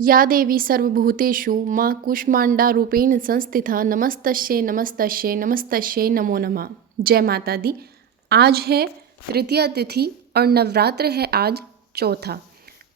या देवी सर्वभूतेषु माँ कूष्मांडा रूपेण संस्थिता नमस्तस्यै नमस्तस्यै नमस्तस्यै नमो नमः। जय माता दी। आज है तृतीया तिथि और नवरात्र है आज चौथा।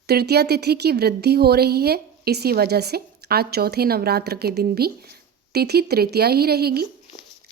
तृतीया तिथि की वृद्धि हो रही है, इसी वजह से आज चौथे नवरात्र के दिन भी तिथि तृतीया ही रहेगी,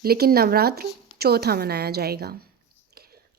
लेकिन नवरात्र चौथा मनाया जाएगा।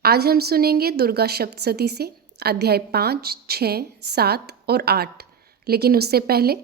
आज हम सुनेंगे दुर्गा सप्तशती से अध्याय 5, 6, 7 और 8। लेकिन उससे पहले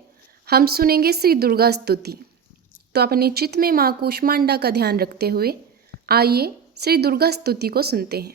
हम सुनेंगे श्री दुर्गा स्तुति। तो अपने चित्त में माँ कूष्मांडा का ध्यान रखते हुए आइए श्री दुर्गा स्तुति को सुनते हैं।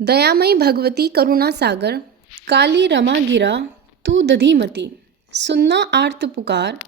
दयामयी भगवती करुणा सागर, काली रमा गिरा तू दधीमती, सुनना आर्त पुकार,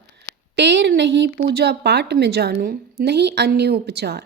टेर नहीं पूजा पाठ में जानूं, नहीं अन्य उपचार।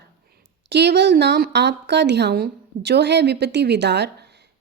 केवल नाम आपका ध्याऊं, जो है विपत्ति विदार,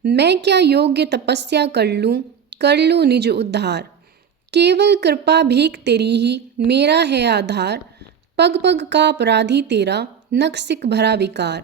मैं क्या योग्य तपस्या कर लूँ निज उद्धार। केवल कृपा भीख तेरी ही मेरा है आधार, पग पग का अपराधी तेरा, नख सिक भरा विकार।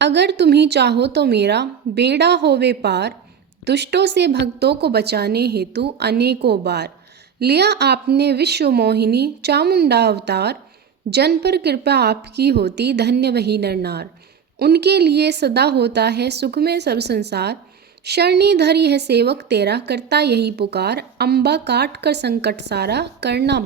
अगर तुम ही चाहो तो मेरा बेड़ा होवे पार, दुष्टों से भक्तों को बचाने हेतु अनेकों बार लिया आपने विश्व मोहिनी चामुंडा अवतार। जन पर कृपा आपकी होती धन्य वही नर नार, उनके लिए सदा होता है सुख में सब संसार। शरणी धरी है सेवक तेरा, करता यही पुकार, अम्बा काट कर संकट सारा, करना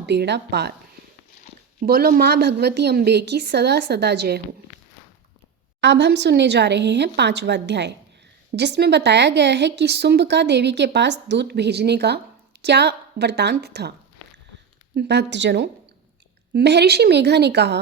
बेड़ा पार। बोलो माँ भगवती अम्बे की सदा सदा जय हो। अब हम सुनने जा रहे हैं 5वां अध्याय, जिसमें बताया गया है कि शुंभ का देवी के पास दूत भेजने का क्या वृतांत था। भक्तजनों, महर्षि मेघा ने कहा,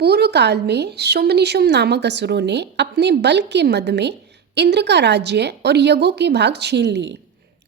पूर्व काल में शुंभ निशुंभ नामक असुरों ने अपने बल के मद में इंद्र का राज्य और यज्ञों के भाग छीन लिए।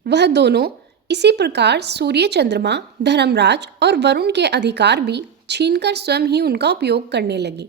वह दोनों इसी प्रकार सूर्य, चंद्रमा, धर्मराज और वरुण के अधिकार भी छीनकर स्वयं ही उनका उपयोग करने लगे।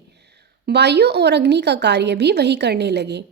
वायु और अग्नि का कार्य भी वही करने लगे।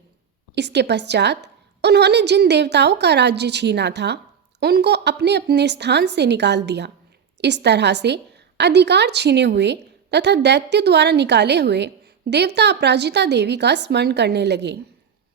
इसके पश्चात उन्होंने जिन देवताओं का राज्य छीना था उनको अपने अपने स्थान से निकाल दिया। इस तरह से अधिकार छीने हुए तथा दैत्य द्वारा निकाले हुए देवता अपराजिता देवी का स्मरण करने लगे।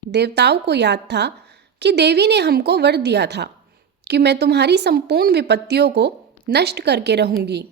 देवताओं को याद था कि देवी ने हमको वर दिया था कि मैं तुम्हारी संपूर्ण विपत्तियों को नष्ट करके रहूंगी।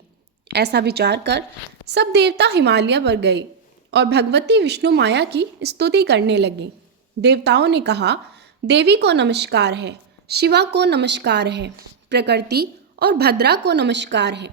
ऐसा विचार कर सब देवता हिमालय पर गए और भगवती विष्णु माया की स्तुति करने लगे। देवताओं ने कहा, देवी को नमस्कार है, शिवा को नमस्कार है, प्रकृति और भद्रा को नमस्कार है।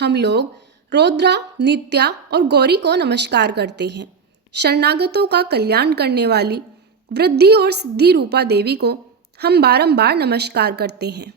हम लोग रौद्रा, नित्या और गौरी को नमस्कार करते हैं। शरणागतों का कल्याण करने वाली वृद्धि और सिद्धि रूपा देवी को हम बारंबार नमस्कार करते हैं।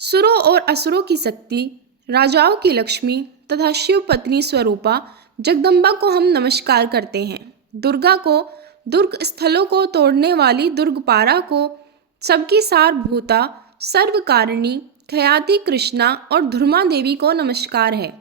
सुरों और असुरों की शक्ति, राजाओं की लक्ष्मी तथा शिव पत्नी स्वरूपा जगदम्बा को हम नमस्कार करते हैं। दुर्गा को, दुर्ग स्थलों को तोड़ने वाली दुर्गपारा को, सबकी सारभूता, सर्वकारिणी, खयाति कृष्णा और धुर्मा देवी को नमस्कार है।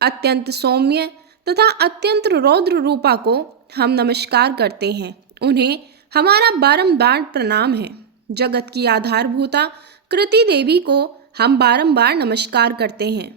अत्यंत सौम्य तथा अत्यंत रौद्र रूपा को हम नमस्कार करते हैं। उन्हें हमारा बारंबार प्रणाम है। जगत की आधारभूता कृति देवी को हम बारंबार नमस्कार करते हैं।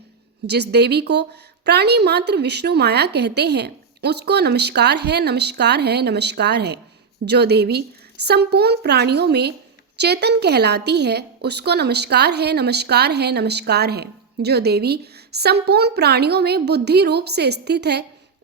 जिस देवी को प्राणी मात्र विष्णु माया कहते हैं उसको नमस्कार है, नमस्कार है, नमस्कार है। जो देवी संपूर्ण प्राणियों में चेतन कहलाती है उसको नमस्कार है, नमस्कार है, नमस्कार है। जो देवी संपूर्ण प्राणियों में बुद्धि रूप से स्थित है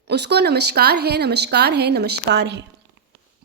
उसको नमस्कार है, नमस्कार है, नमस्कार है।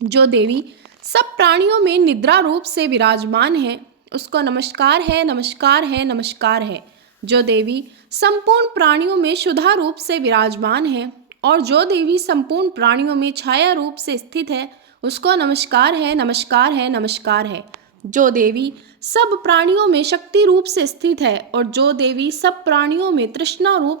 जो देवी सब प्राणियों में निद्रा रूप से विराजमान है उसको नमस्कार है, नमस्कार है, नमस्कार है। जो देवी संपूर्ण प्राणियों में शुद्धा रूप से विराजमान है और जो देवी संपूर्ण प्राणियों में छाया रूप से स्थित है उसको नमस्कार है, नमस्कार है, नमस्कार है। जो देवी सब प्राणियों में शक्ति रूप से स्थित है और जो देवी सब प्राणियों में तृष्णा रूप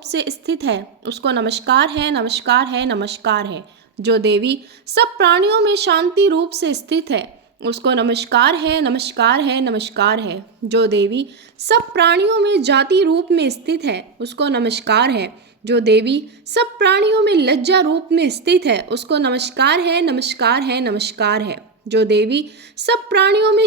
से स्थित है उसको नमस्कार है, नमस्कार है, नमस्कार है। जो देवी सब प्राणियों में शांति रूप से स्थित है उसको नमस्कार है, नमस्कार है, नमस्कार है। जो देवी सब प्राणियों में जाति रूप में स्थित है उसको नमस्कार है। जो देवी सब प्राणियों में लज्जा रूप में स्थित है उसको नमस्कार है, नमस्कार है, नमस्कार है। जो देवी सब प्राणियों में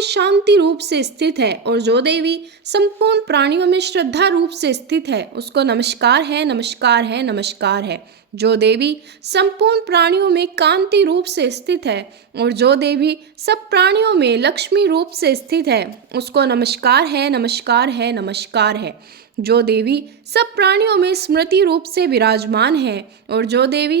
शांति रूप से स्थित है और जो देवी संपूर्ण प्राणियों में श्रद्धा रूप से स्थित है उसको नमस्कार है, नमस्कार है, नमस्कार है। जो देवी संपूर्ण प्राणियों में कांति रूप से स्थित है और जो देवी सब प्राणियों में लक्ष्मी रूप से स्थित है, उसको नमस्कार है, नमस्कार है, नमस्कार है। जो देवी सब प्राणियों में स्मृति रूप से विराजमान है और जो देवी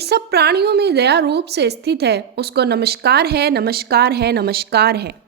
सब प्राणियों में दया रूप से स्थित है, उसको नमस्कार है, नमस्कार है, नमस्कार है।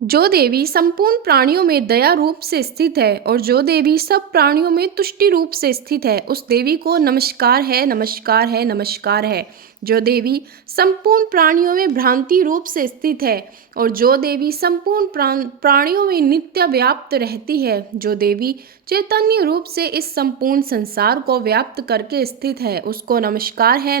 जो देवी संपूर्ण प्राणियों में दया रूप से स्थित है और जो देवी सब प्राणियों में तुष्टि रूप से स्थित है, उस देवी को नमस्कार है, नमस्कार है, नमस्कार है। जो देवी संपूर्ण प्राणियों में भ्रांति रूप से स्थित है और जो देवी संपूर्ण प्राणियों में नित्य व्याप्त रहती है, जो देवी चैतन्य रूप से इस संपूर्ण संसार को व्याप्त करके स्थित है, उसको नमस्कार है,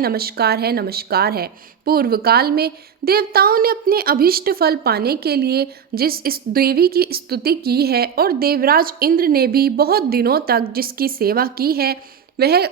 नमस्कार है, नमस्कार है। पूर्व काल में देवताओं ने अपने अभीष्ट फल पाने के लिए जिस इस देवी की स्तुति की है और देवराज इंद्र ने भी बहुत दिनों तक जिसकी सेवा की है, वह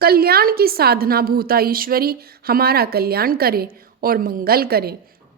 कल्याण की साधना भूता ईश्वरी हमारा कल्याण करे और मंगल करे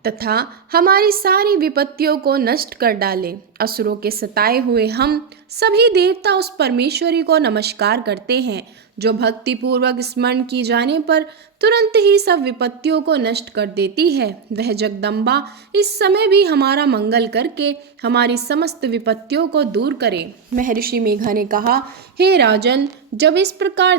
तथा हमारी सारी विपत्तियों को नष्ट कर डाले। असुरों के सताए हुए हम सभी देवता उस परमेश्वरी को नमस्कार करते हैं जो भक्ति पूर्वक स्मरण की जाने पर तुरंत ही सब विपत्तियों को नष्ट कर देती है। वह जगदम्बा इस समय भी हमारा मंगल करके हमारी समस्त विपत्तियों को दूर करे। महर्षि मेघा ने कहा, हे राजन, जब इस प्रकार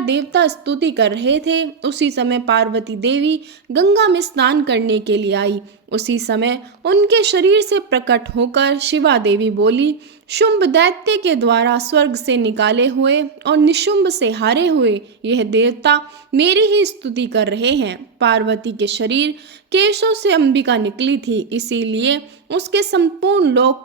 देवता स्तुति कर रहे थे, उसी समय पार्वती देवी गंगा में स्नान करने के लिए आई। उसी समय उनके शरीर से प्रकट होकर शिवा देवी बोली, शुंभ दैत्य के द्वारा स्वर्ग से निकाले हुए और निशुंभ से हारे हुए यह देवता मेरी ही स्तुति कर रहे हैं। पार्वती के शरीर केशों से अंबिका निकली थी, इसीलिए उसके संपूर्ण लोग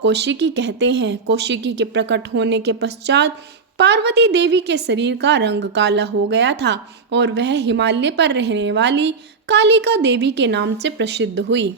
कौशिकी कहते हैं। कौशिकी के प्रकट होने के पश्चात पार्वती देवी के शरीर का रंग काला हो गया था और वह हिमालय पर रहने वाली कालिका देवी के नाम से प्रसिद्ध हुई।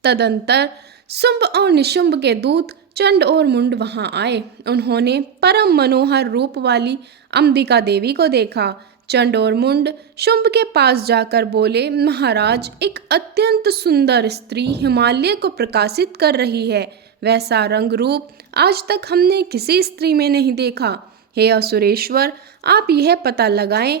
तदंतर शुंभ और निशुंभ के दूत चंड और मुंड वहां आए। उन्होंने परम मनोहर रूप वाली अंबिका देवी को देखा। चंड और मुंड शुंभ के पास जाकर बोले, महाराज, एक अत्यंत सुंदर स्त्री हिमालय को प्रकाशित कर रही है। वैसा रंग रूप आज तक हमने किसी स्त्री में नहीं देखा। हे असुरेश्वर, आप यह पता लगाएं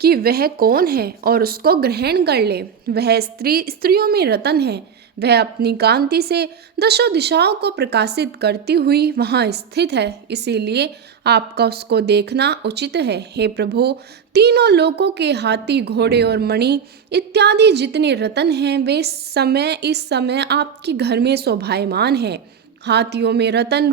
कि वह कौन है और उसको ग्रहण कर ले। वह स्त्रियों में रतन है। वह अपनी कांति से दशों दिशाओं को प्रकाशित करती हुई वहाँ स्थित है, इसीलिए आपका उसको देखना उचित है। हे प्रभु, तीनों लोकों के हाथी, घोड़े और मणि इत्यादि जितने रतन हैं, वे इस समय आपके घर में शोभायमान है। हाथियों में रतन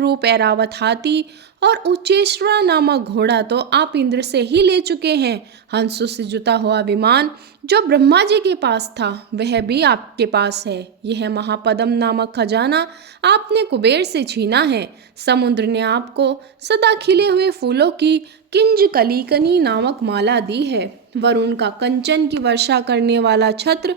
रूप ऐरावत हाथी और उच्चेश्वरा नामक घोड़ा तो आप इंद्र से ही ले चुके हैं। हंसों से जुता हुआ विमान जो ब्रह्मा जी के पास था, वह भी आपके पास है। यह महापद्म नामक खजाना आपने कुबेर से छीना है। समुद्र ने आपको सदा खिले हुए फूलों की किंज कलिकनी नामक माला दी है। वरुण का कंचन की वर्षा करने वाला छत्र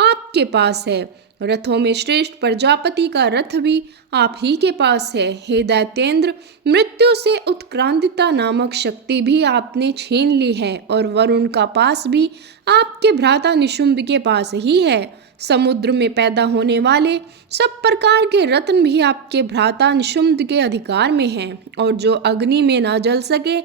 आपके पास है। रथों में श्रेष्ठ प्रजापति का रथ भी आप ही के पास है। हे दैत्येंद्र, मृत्यु से उत्क्रांतिता नामक शक्ति भी आपने छीन ली है और वरुण का पास भी आपके भ्राता निशुंभ के पास ही है। समुद्र में पैदा होने वाले सब प्रकार के रत्न भी आपके भ्राता निशुंभ के अधिकार में हैं और जो अग्नि में ना जल सके,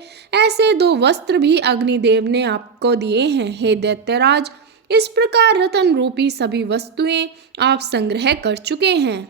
ऐसे 2 वस्त्र भी अग्निदेव ने आपको दिए हैं। हे दैत्यराज, इस प्रकार रतन रूपी सभी वस्तुएं आप संग्रह कर चुके हैं,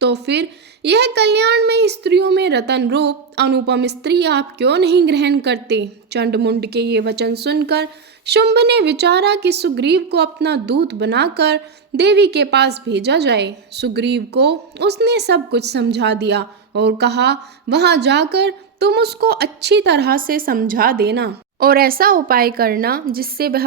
तो फिर यह कल्याणमयी स्त्रियों में रतन रूप अनुपम स्त्री आप क्यों नहीं ग्रहण करते? चंड मुंड के ये वचन सुनकर शुंभ ने विचारा कि सुग्रीव को अपना दूत बनाकर देवी के पास भेजा जाए। सुग्रीव को उसने सब कुछ समझा दिया और कहा, वहां जाकर तुम उसको अच्छी तरह से समझा देना और ऐसा उपाय करना जिससे वह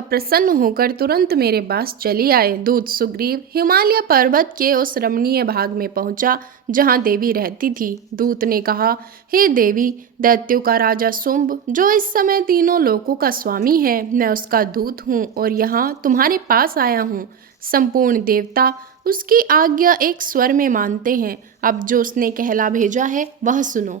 प्रसन्न होकर तुरंत मेरे पास चली आए। दूत सुग्रीव हिमालय पर्वत के उस रमणीय भाग में पहुंचा जहां देवी रहती थी। दूत ने कहा, हे देवी, दैत्यों का राजा शुंभ, जो इस समय तीनों लोकों का स्वामी है, मैं उसका दूत हूँ और यहाँ तुम्हारे पास आया हूँ। संपूर्ण देवता उसकी आज्ञा एक स्वर में मानते हैं। अब जो उसने कहला भेजा है वह सुनो।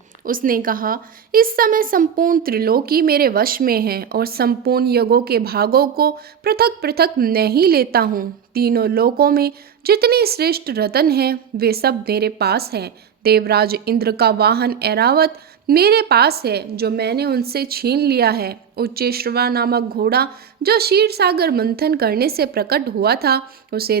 उसने कहा, इस समय संपूर्ण त्रिलोकी मेरे वश में है और संपूर्ण यज्ञों के भागों को पृथक पृथक मैं ही लेता हूँ। तीनों लोकों में जितने श्रेष्ठ रत्न हैं, वे सब मेरे पास हैं। देवराज इंद्र का वाहन ऐरावत मेरे पास है, जो मैंने उनसे छीन लिया है। उच्चैश्रवा नामक घोड़ा जो क्षीर सागर मंथन करने से प्रकट हुआ था, उसे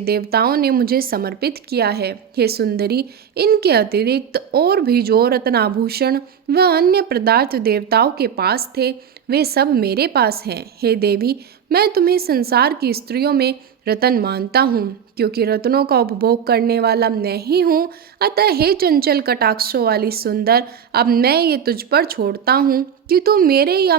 देवताओं ने मुझे समर्पित किया है। हे सुंदरी, इनके अतिरिक्त और भी जो रत्नाभूषण व अन्य पदार्थ देवताओं के पास थे, वे सब मेरे पास हैं। हे देवी, मैं तुम्हें संसार की स्त्रियों में रतन मानता हूँ, क्योंकि रत्नों का उपभोग करने वाला मैं ही हूँ। अतः हे चंचल कटाक्षों वाली सुंदर, अब मैं ये तुझ पर छोड़ता हूँ कि तू मेरे या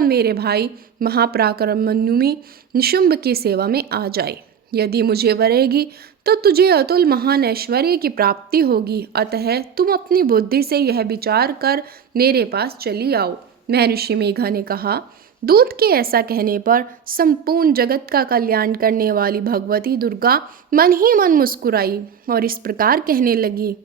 मेरे भाई महापराक्रमण्युमी निशुंभ की सेवा में आ जाए। यदि मुझे वरेगी तो तुझे अतुल महान ऐश्वर्य की प्राप्ति होगी। अतः तुम अपनी बुद्धि से यह विचार कर मेरे पास चली आओ। महर्षि मेघा ने कहा। दूत के ऐसा कहने पर संपूर्ण जगत का कल्याण करने वाली भगवती दुर्गा मन ही मन मुस्कुराई और इस प्रकार कहने लगी।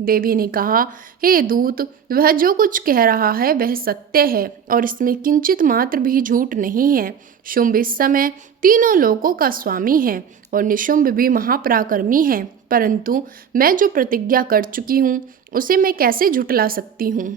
देवी ने कहा, हे दूत, वह जो कुछ कह रहा है वह सत्य है और इसमें किंचित मात्र भी झूठ नहीं है। शुंभ इस समय तीनों लोकों का स्वामी है और निशुंभ भी महापराक्रमी है, परंतु मैं जो प्रतिज्ञा कर चुकी हूँ उसे मैं कैसे झुठला सकती हूँ।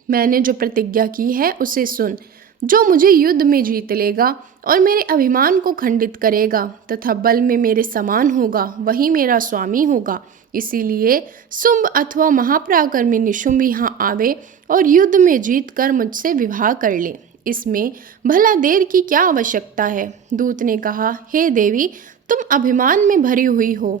मैंने जो प्रतिज्ञा की है उसे सुन। जो मुझे युद्ध में जीत लेगा और मेरे अभिमान को खंडित करेगा तथा बल में मेरे समान होगा, वही मेरा स्वामी होगा। इसीलिए शुंभ अथवा महापराक्रमी निशुंभ यहाँ आवे और युद्ध में जीत कर मुझसे विवाह कर ले। इसमें भला देर की क्या आवश्यकता है। दूत ने कहा, हे देवी, तुम अभिमान में भरी हुई हो,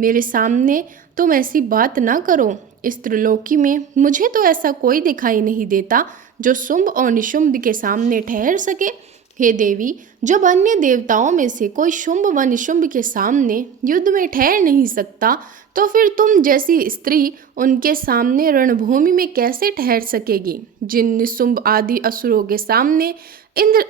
मेरे सामने तुम ऐसी बात न करो। इस त्रिलोकी में मुझे तो ऐसा कोई दिखाई नहीं देता जो शुंभ और निशुंभ के सामने ठहर सके। हे देवी, जब अन्य देवताओं में से कोई शुंभ व निशुंभ के सामने युद्ध में ठहर नहीं सकता, तो फिर तुम जैसी स्त्री उनके सामने रणभूमि में कैसे ठहर सकेगी। जिन निशुंभ आदि असुरों के सामने इंद्र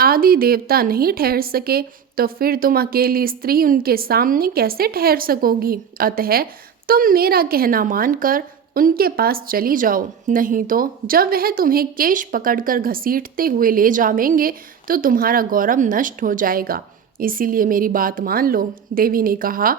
आदि देवता नहीं ठहर सके, तो फिर तुम अकेली स्त्री उनके सामने कैसे ठहर सकोगी। अतः तुम मेरा कहना मानकर उनके पास चली जाओ, नहीं तो जब वह तुम्हें केश पकड़कर घसीटते हुए ले जावेंगे तो तुम्हारा गौरव नष्ट हो जाएगा। इसीलिए मेरी बात मान लो। देवी ने कहा,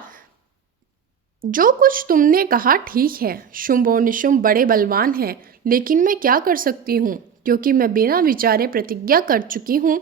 जो कुछ तुमने कहा ठीक है। शुंभ और निशुंभ बड़े बलवान हैं, लेकिन मैं क्या कर सकती हूँ, क्योंकि मैं बिना विचारे प्रतिज्ञा कर चुकी हूँ।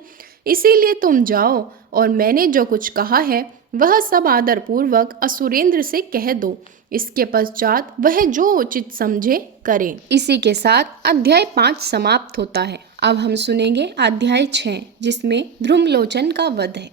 इसीलिए तुम जाओ और मैंने जो कुछ कहा है वह सब आदरपूर्वक असुरेंद्र से कह दो। इसके पश्चात वह जो उचित समझे करे। इसी के साथ अध्याय 5 समाप्त होता है। अब हम सुनेंगे अध्याय 6, जिसमें ध्रुमलोचन का वध है।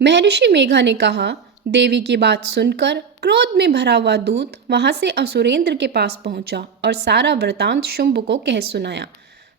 महर्षि मेघा ने कहा, देवी की बात सुनकर क्रोध में भरा हुआ दूत वहां से असुरेंद्र के पास पहुंचा और सारा वृतांत शुंभ को कह सुनाया।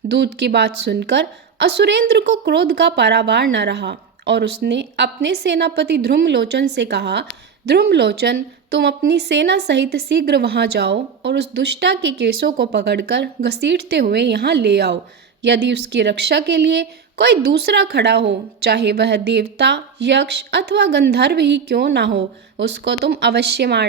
दूत की बात सुनकर असुरेंद्र को क्रोध का पारावार न रहा और उसने अपने सेनापति ध्रुमलोचन से कहा, ध्रुमलोचन, तुम अपनी सेना सहित शीघ्र वहां जाओ और उस दुष्टा के केसों को पकड़कर घसीटते हुए यहाँ ले आओ। यदि उसकी रक्षा के लिए कोई दूसरा खड़ा हो, चाहे वह देवता, यक्ष अथवा गंधर्व ही क्यों ना हो, उसको तुम अवश्य मार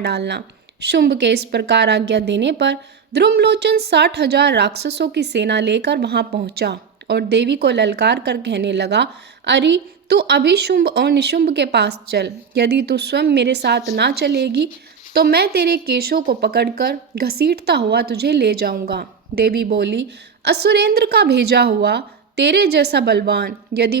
डालना। शुंभ के इस प्रकार आज्ञा देने पर ध्रुमलोचन 60,000 राक्षसों की सेना लेकर वहां पहुंचा और देवी को ललकार कर कहने लगा, अरे तू अभी शुंभ और निशुंभ के पास चल। यदि तू स्वयं मेरे साथ ना चलेगी तो मैं तेरे केशों को पकड़कर घसीटता हुआ तुझे ले जाऊंगा। देवी बोली, असुरेंद्र का भेजा हुआ तेरे जैसा बलवान यदि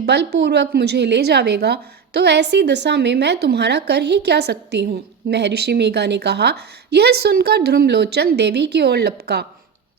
बलपूर्वक मुझे ले जावेगा तो ऐसी दशा में मैं तुम्हारा कर ही क्या सकती हूँ। महर्षि मेघा ने कहा। यह सुनकर ध्रुमलोचन देवी की ओर लपका,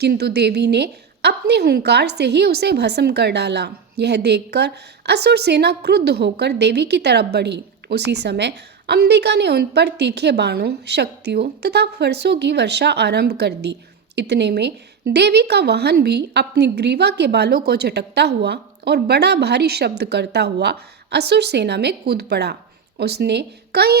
किंतु देवी ने अपने हुंकार से ही उसे भस्म कर डाला। यह देखकर असुर सेना क्रुद्ध होकर देवी की तरफ बढ़ी। उसी समय अंबिका ने उन पर तीखे बाणों, शक्तियों तथा फरसों की वर्षा आरंभ कर दी। इतने में देवी का वाहन भी अपनी ग्रीवा के बालों को झटकता हुआ और बड़ा भारी शब्द करता हुआ असुर सेना में कूद पड़ा। उसने कई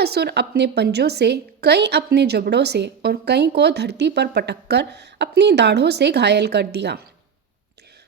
असुर अपने पंजों से, कई अपने जबड़ों से और कई को धरती पर पटककर अपनी दाढ़ों से घायल कर दिया।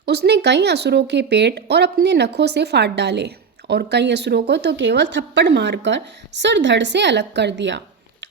उसने कई असुरों के पेट और अपने नखों से फाड़ डाले और कई असुरों को तो केवल थप्पड़ मारकर सर धड़ से अलग कर दिया।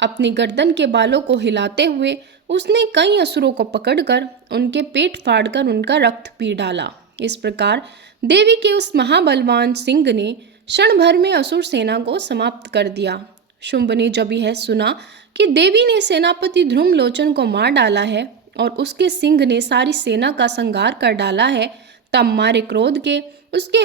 अपनी गर्दन के बालों को हिलाते हुए उसने कई असुरों को पकड़कर उनके पेट फाड़कर उनका रक्त पी डाला। इस प्रकार देवी के उस महाबलवान सिंह ने क्षण भर में असुर सेना को समाप्त कर दिया। शुंभ ने जब यह सुना कि देवी ने सेनापति ध्रुमलोचन को मार डाला है और उसके सिंह ने सारी सेना का संहार कर डाला है, तब मारे क्रोध के उसके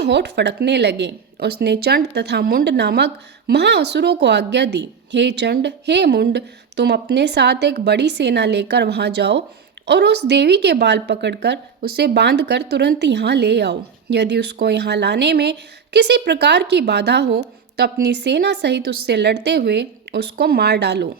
होठ फड़कने लगे। उसने चंड तथा मुंड नामक महाअसुरों को आज्ञा दी, हे चंड, हे मुंड, तुम अपने साथ एक बड़ी सेना लेकर वहां जाओ और उस देवी के बाल पकड़कर उसे बांधकर तुरंत यहाँ ले आओ। यदि उसको यहाँ लाने में किसी प्रकार की बाधा हो तो अपनी सेना सहित उससे लड़ते हुए उसको मार डालो।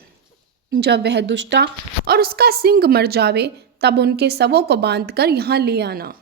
जब वह दुष्टा और उसका सिंह मर जावे तब उनके शवों को बांधकर यहाँ ले आना।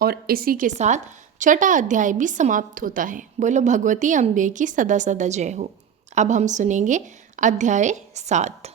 और इसी के साथ छठा अध्याय भी समाप्त होता है। बोलो भगवती अम्बे की सदा सदा जय हो। अब हम सुनेंगे अध्याय 7।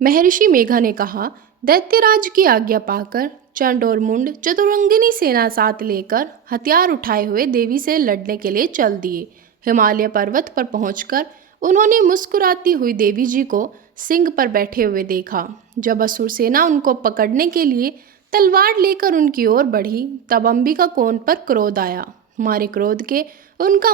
महर्षि मेघा ने कहा, दैत्यराज की आज्ञा पाकर चंड और मुंड चतुरंगिनी सेना साथ लेकर हथियार उठाए हुए देवी से लड़ने के लिए चल दिए। हिमालय पर्वत पर पहुंचकर उन्होंने मुस्कुराती हुई देवी जी को सिंह पर बैठे हुए देखा। जब असुर सेना उनको पकड़ने के लिए तलवार लेकर उनकी ओर बढ़ी तब अंबिका को उन पर क्रोध आया। मारे क्रोध के उनका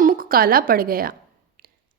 मुख काला पड़ गया,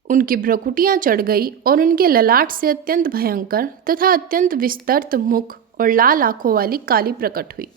उनकी भ्रुकुटियां चढ़ गई और उनके ललाट से अत्यंत भयंकर तथा अत्यंत विस्तृत मुख और लाल आंखों वाली काली प्रकट हुई।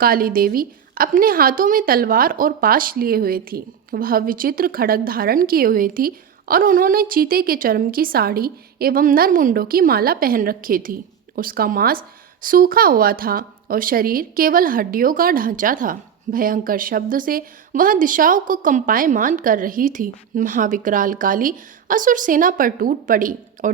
काली देवी अपने हाथों में तलवार और पाश लिए हुए थी। वह विचित्र खड्ग धारण किए हुए थी और उन्होंने चीते के चर्म की साड़ी एवं नरमुंडों की माला पहन रखी थी। उसका मांस सूखा हुआ था और शरीर केवल हड्डियों का ढांचा था। भयंकर शब्द से वह दिशाओं को कंपायमान कर रही थी। महाविकराल काली असुर सेना पर टूट पड़ी और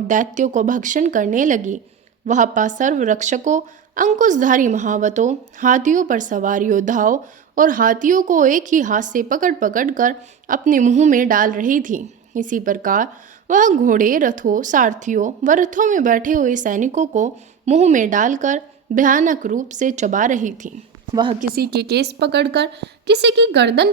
दैत्यों को भक्षण करने लगी। वह पासर्व रक्षकों, अंकुशधारी महावतों, हाथियों पर सवार योद्धाओं और हाथियों को एक ही हाथ से पकड़ पकड़ कर अपने मुंह में डाल रही थी। इसी प्रकार वह घोड़े, रथों, सारथियों व रथों में बैठे हुए सैनिकों को मुंह में डालकर भयानक रूप से चबा रही थी। वह किसी के केस पकड़कर, किसी की गर्दन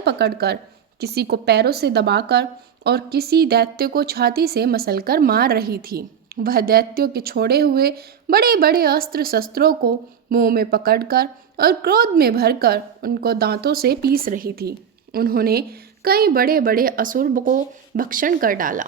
पकड़कर, किसी को पैरों से दबाकर और किसी दैत्य को छाती से मसलकर मार रही थी। वह दैत्यों के छोड़े हुए बड़े बड़े अस्त्र शस्त्रों को मुंह में पकड़कर और क्रोध में भरकर उनको दांतों से पीस रही थी। उन्होंने कई बड़े बड़े असुर को भक्षण कर डाला,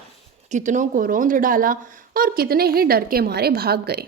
कितनों को रौंद डाला और कितने ही डर के मारे भाग गए।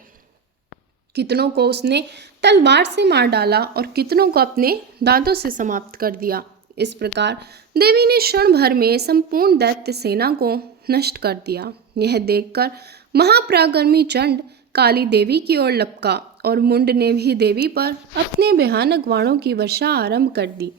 कितनों को उसने तलवार से मार डाला और कितनों को अपने दांतों से समाप्त कर दिया। इस प्रकार देवी ने क्षण भर में संपूर्ण दैत्य सेना को नष्ट कर दिया। यह देखकर महापराक्रमी चंड काली देवी की ओर लपका और मुंड ने भी देवी पर अपने भयानक बाणों की वर्षा आरंभ कर दी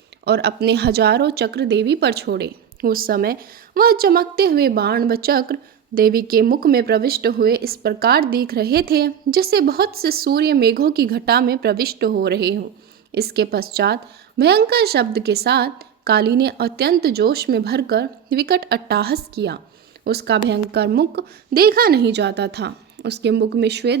और अपने हजारों चक्र देवी पर छोड़े। उस समय वह चमकते हुए बाण व चक्र देवी के मुख में प्रविष्ट हुए इस प्रकार दिख रहे थे जैसे बहुत से सूर्य मेघों की घटा में प्रविष्ट हो रहे हों। इसके पश्चात भयंकर शब्द के साथ काली ने अत्यंत जोश में भरकर विकट अट्टहास किया। उसका भयंकर मुख देखा नहीं जाता था। उसके मुख में श्वेत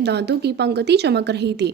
दांतों की पंक्ति चमक रही थी।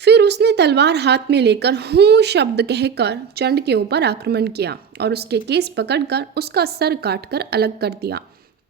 फिर उसने तलवार हाथ में लेकर हूँ शब्द कहकर चंड के ऊपर आक्रमण किया और उसके केस पकड़कर उसका सर काटकर अलग कर दिया।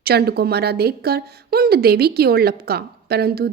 चंड को मरा देखकर मुंड देवी की ओर लपका, परंतु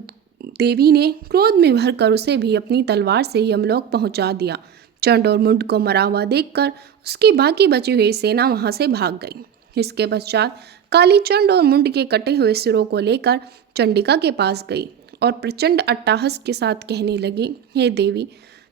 देवी ने क्रोध में भरकर उसे भी अपनी तलवार से यमलोक पहुंचा दिया। चंड और मुंड को मरा हुआ देखकर उसकी बाकी बची हुई सेना वहां से भाग गई। इसके पश्चात काली चंड और मुंड के कटे हुए सिरों को लेकर चंडिका के पास गई और प्रचंड अट्टहास के साथ कहने लगी, हे देवी,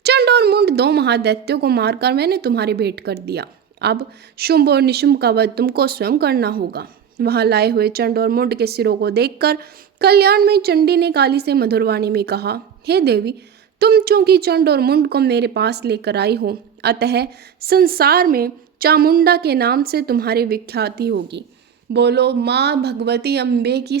चंड और मुंड दो महादैत्यों को मारकर मैंने तुम्हारे भेंट कर दिया। अब शुंभ और निशुंभ का वध तुमको स्वयं करना होगा। वहां लाए हुए चंड और मुंड के सिरों को देखकर कल्याणमयी चंडी ने काली से मधुरवाणी में कहा, हे देवी, तुम चूंकि चंड और मुंड को मेरे पास लेकर आई हो, अतः संसार में चामुंडा के नाम से तुम्हारी विख्याति होगी। बोलो माँ भगवती अम्बे की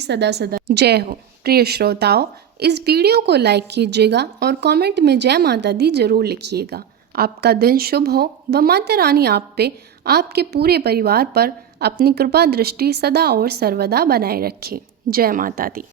सदा सदा जय हो। प्रिय श्रोताओं, इस वीडियो को लाइक कीजिएगा और कमेंट में जय माता दी जरूर लिखिएगा। आपका दिन शुभ हो व माता रानी आप पे, आपके पूरे परिवार पर अपनी कृपा दृष्टि सदा और सर्वदा बनाए रखे। जय माता दी।